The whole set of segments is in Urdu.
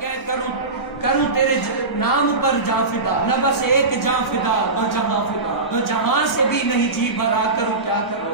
کروں تیرے نام پر جاں فدا، نہ بس ایک جاں فدا دو جہاں فدا، دو جہاں سے بھی نہیں جی بھرا کروں کیا کرو۔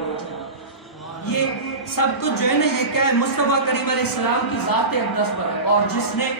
یہ سب کچھ جو ہے نا یہ کیا ہے؟ مصطفیٰ کریم علیہ السلام کی ذات اقدس پر ہے، اور جس نے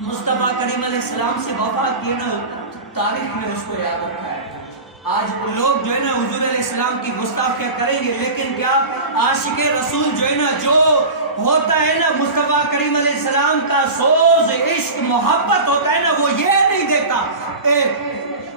مصطفیٰ کریم علیہ السلام سے وفا کی نا تاریخ میں اس کو یاد رکھا ہے۔ آج لوگ جو ہے نا حضور علیہ السلام کی گستاخیاں کریں گے، لیکن کیا عاشق رسول جو ہے نا جو ہوتا ہے نا مصطفیٰ کریم علیہ السلام کا سوز عشق محبت ہوتا ہے نا، وہ یہ نہیں دیکھتا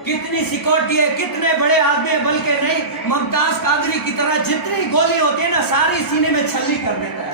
کتنی سیکورٹی ہے، کتنے بڑے آدمی ہیں، بلکہ نہیں ممتاز قادری کی طرح جتنی گولی ہوتی ہے نا ساری سینے میں چھلی کر دیتا ہے۔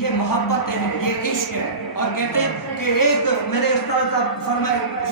یہ محبت ہے، یہ عشق ہے۔ اور کہتے ہیں کہ ایک میرے استاد صاحب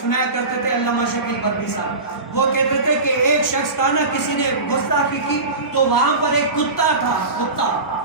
سنایا کرتے تھے علامہ شکیل بدوی صاحب، وہ کہتے تھے کہ ایک شخص تھا نا، کسی نے گستاخی کی تو وہاں پر ایک کتا تھا۔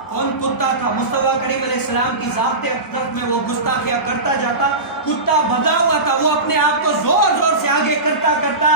کون کتا تھا؟ مصطفیٰ کریم علیہ السلام کی ذات اقدس میں وہ گستاخیاں کرتا جاتا، کتا بندھا ہوا تھا، وہ اپنے آپ کو زور زور سے آگے کرتا کرتا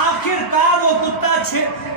آخر کار وہ کتا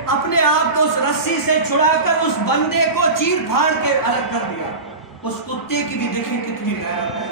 اپنے آپ کو اس رسی سے چھڑا کر اس بندے کو چیر پھاڑ کے الگ کر دیا۔ اس کتے کی بھی دیکھیں کتنی غیرت ہے،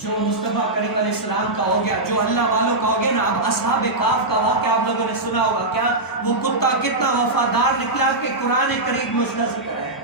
جو مصطفیٰ کریم علیہ السلام کا ہو گیا، جو اللہ والوں کا ہو گیا نا۔ اب اصحاب کہف کا واقعہ آپ لوگوں نے سنا ہوگا، کیا وہ کتا کتنا وفادار نکلا کہ قرآن کریم میں اس کا ذکر ہے۔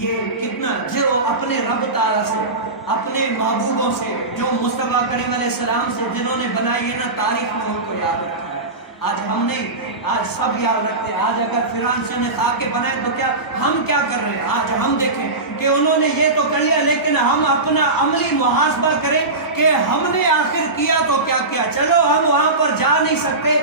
یہ کتنا جو اپنے رب تعالیٰ سے، اپنے محبوبوں سے، جو مصطفیٰ کریم علیہ السلام سے جنہوں نے بنائی ہے نا تاریخ میں ان کو یاد رکھا ہے۔ آج ہم نہیں، آج سب یاد رکھتے ہیں۔ آج اگر فرعون نے خاکے بنائے تو کیا ہم کیا کر رہے ہیں؟ آج ہم دیکھیں کہ انہوں نے یہ تو کر لیا، لیکن ہم اپنا عملی محاسبہ کریں کہ ہم نے آخر کیا تو کیا کیا۔ چلو ہم وہاں پر جا نہیں سکتے،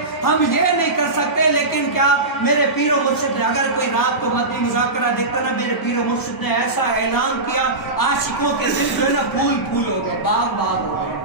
ہم یہ نہیں کر سکتے، لیکن کیا میرے پیر و مرشد نے، اگر کوئی رات کو مدنی مذاکرہ دیکھتا نا، میرے پیر و مرشد نے ایسا اعلان کیا، عاشقوں کے دل جو ہے نا پھول پھول ہو گئے، باغ باغ ہو گئے۔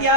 کیا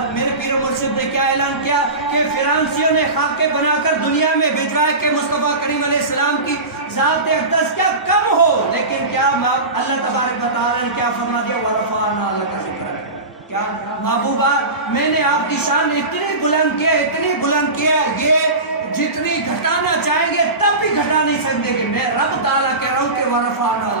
میرے پیر و مرشد نے کیا اعلان کیا کہ فرعونیوں نے خاکے بنا کر دنیا میں بھیجوایا کہ مصطفیٰ کریم علیہ السلام کی ذات اقدس کیا کم ہو، لیکن کیا اللہ تبارک و تعالیٰ نے کیا فرما دیا؟ وَرَفَعْنَا لَكَ ذِكْرَكَ۔ کیا محبوبہ میں نے آپ کی شان اتنی بلند کیا، اتنی بلند کیا، یہ جتنی گھٹانا چاہیں گے تب بھی گھٹا نہیں سکتے کہ میں رب تعالیٰ کہہ رہا ہوں کہ وَرَفَعْنَا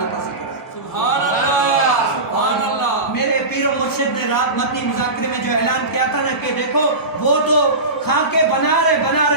لَكَ ذِكْرَكَ۔ سبحان اللہ، سبحان اللہ۔ میرے پیر و مرشد نے رات مدنی مذاکرے میں جو اعلان کیا تھا نا کہ دیکھو وہ تو خاکے بنا رہے،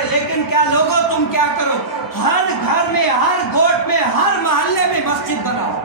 لیکن کیا لوگوں تم کیا کرو، ہر گھر میں، ہر گوٹ میں، ہر محلے میں مسجد بناؤ،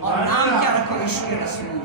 اور نام کیا رکھو؟ عشق رسول۔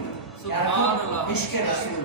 کیا رکھو؟ عشق رسول۔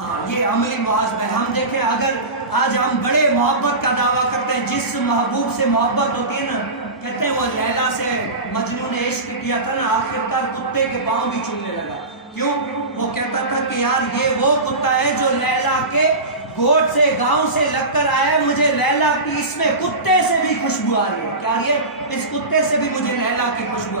ہاں یہ عملی محاسبہ ہے۔ ہم دیکھیں اگر آج ہم بڑے محبت کا دعویٰ کرتے ہیں، جس محبوب سے محبت ہوتی ہے نا، کہتے ہیں وہ لیلا سے مجنون نے عشق کیا تھا نا، آخرکار کتے کے پاؤں بھی چومنے لگا۔ کیوں؟ وہ کہتا تھا کہ یار یہ وہ کتا ہے جو لیلا کے گوٹ سے، گاؤں سے لگ کر آیا، مجھے لیلا کی اس میں کتے سے بھی خوشبو آ رہی ہے۔ کیا یہ اس کتے سے بھی مجھے لیلا کی خوشبو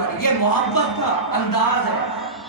آ رہی ہے؟ یہ محبت کا انداز ہے،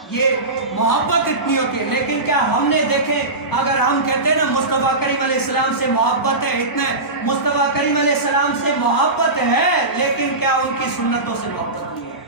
یہ محبت اتنی ہوتی ہے۔ لیکن کیا ہم نے دیکھیں، اگر ہم کہتے ہیں نا مصطفیٰ کریم علیہ السلام سے محبت ہے، اتنا مصطفیٰ کریم علیہ السلام سے محبت ہے، لیکن کیا ان کی سنتوں سے محبت نہیں ہے؟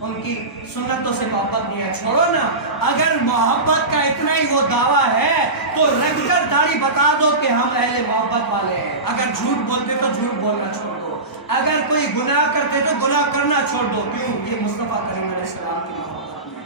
ان کی سنتوں سے محبت نہیں ہے۔ چھوڑو نا، اگر محبت کا اتنا ہی وہ دعویٰ ہے تو رنگ کر داڑھی بتا دو کہ ہم اہل محبت والے ہیں۔ اگر جھوٹ بولتے تو جھوٹ بولنا چھوڑ دو، اگر کوئی گناہ کرتے تو گناہ کرنا چھوڑ دو۔ کیوں؟ یہ مصطفیٰ کریم علیہ السلام کی محبت ہے،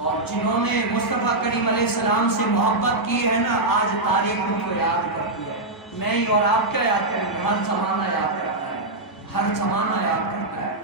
اور جنہوں نے مصطفیٰ کریم علیہ السلام سے محبت کی ہے نا، آج تاریخ ان کو یاد کرتی ہے۔ میں ہی اور آپ کیا یاد کریں گے؟ ہر زمانہ یاد کرتا ہے، ہر زمانہ یاد کرتا ہے۔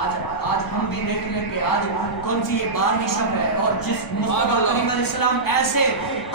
آج ہم بھی دیکھ لیں کہ آج کون سی یہ 12ویں شب ہے، اور جس مصطفیٰ کریم علیہ السلام ایسے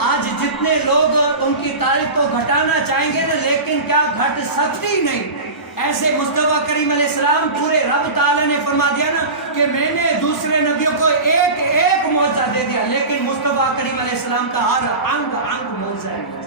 آج جتنے لوگ ان کی تاریخ کو گھٹانا چاہیں گے نا، لیکن کیا گھٹ سکتی نہیں۔ ایسے مصطفیٰ کریم علیہ السلام پورے رب تعالیٰ نے فرما دیا نا کہ میں نے دوسرے نبیوں کو ایک ایک معجزہ دے دیا، لیکن مصطفیٰ کریم علیہ السلام کا ہر انگ انگ معجزہ ہے۔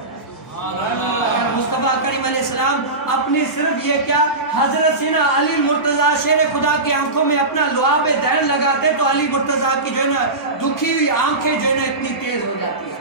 اگر مصطفیٰ کریم علیہ السلام اپنی صرف یہ کیا حضرت سینا علی مرتضیٰ شیر خدا کی آنکھوں میں اپنا لعاب دین لگاتے تو علی مرتضیٰ کی جو ہے نا دکھی ہوئی آنکھیں جو ہے نا اتنی تیز ہو جاتی ہے۔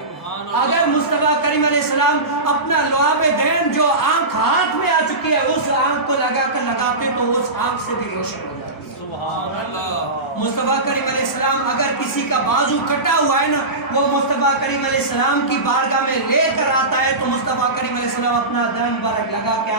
اگر مصطفیٰ کریم علیہ السلام اپنا لعاب دین جو آنکھ ہاتھ میں آ چکی ہے اس آنکھ کو لگا کر لگاتے تو اس آنکھ سے بھی روشن ہو جاتی ہے۔ سبحان اللہ۔ مصطفیٰ کریم علیہ السلام اگر کسی کا بازو کٹا ہوا ہے نا، وہ مصطفیٰ کریم علیہ السلام کی بارگاہ میں لے کر آتا ہے تو مصطفیٰ کریم علیہ السلام اپنا دم مبارک لگا کے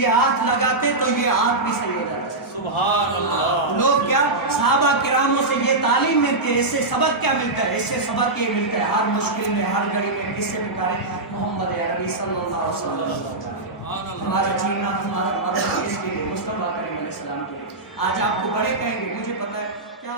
یہ ہاتھ لگاتے تو یہ ہاتھ بھی صحیح ہو جاتا ہے۔ سبحان اللہ۔ لوگ کیا صحابہ کراموں سے یہ تعلیم ملتی ہے، اس سے سبق کیا ملتا ہے؟ اس سے سبق یہ ملتا ہے ہر مشکل میں، ہر گھڑی میں کس سے پکارے؟ محمد عربی صلی اللہ علیہ وسلم۔ ہمارا جینا، ہمارا مدد کس کے لیے؟ مصطفیٰ کریم علیہ السلام کے لیے۔ آج آپ کو بڑے کہیں گے، مجھے پتا ہے کیا